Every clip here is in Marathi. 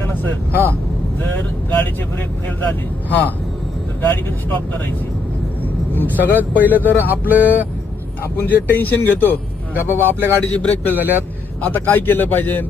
का ना सर, हा जर गाडीचे ब्रेक फेल झाले हा तर गाडी कशी स्टॉप करायची? सगळ्यात पहिलं तर आपण जे टेन्शन घेतो का बाबा आपल्या गाडीची ब्रेक फेल झाल्यात आता काय केलं पाहिजे,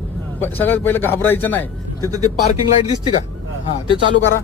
सगळ्यात पहिलं घाबरायचं नाही. तिथं ते पार्किंग लाईट दिसते का, हा ते चालू करा.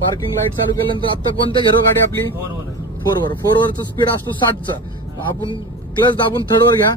पार्किंग लाईट चालू केल्यानंतर आता कोणत्या झेरो गाडी आपली? फोर वरचा स्पीड असतो 60चा. आपण क्लच दाबून थर्ड वर घ्या,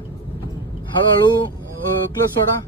हळूहळू क्लच सोडा.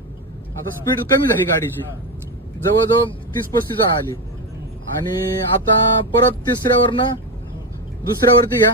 आता स्पीड कमी झाली गाडीची, जवळजवळ 30-35 आली. आणि आता परत तिसऱ्यावरनं दुसऱ्यावरती घ्या,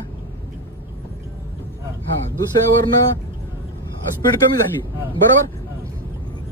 हा दुसऱ्यावरनं स्पीड कमी झाली. बरोबर,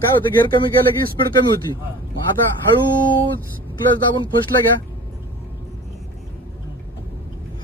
काय होतं गिअर कमी केलं की स्पीड कमी होती. मग आता हळू क्लच दाबून फर्स्टला घ्या,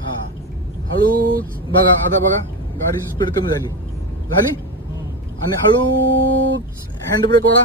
हा हळू बघा. आता बघा गाडीची स्पीड कमी झाली. आणि हळू हँड ब्रेक ओढा.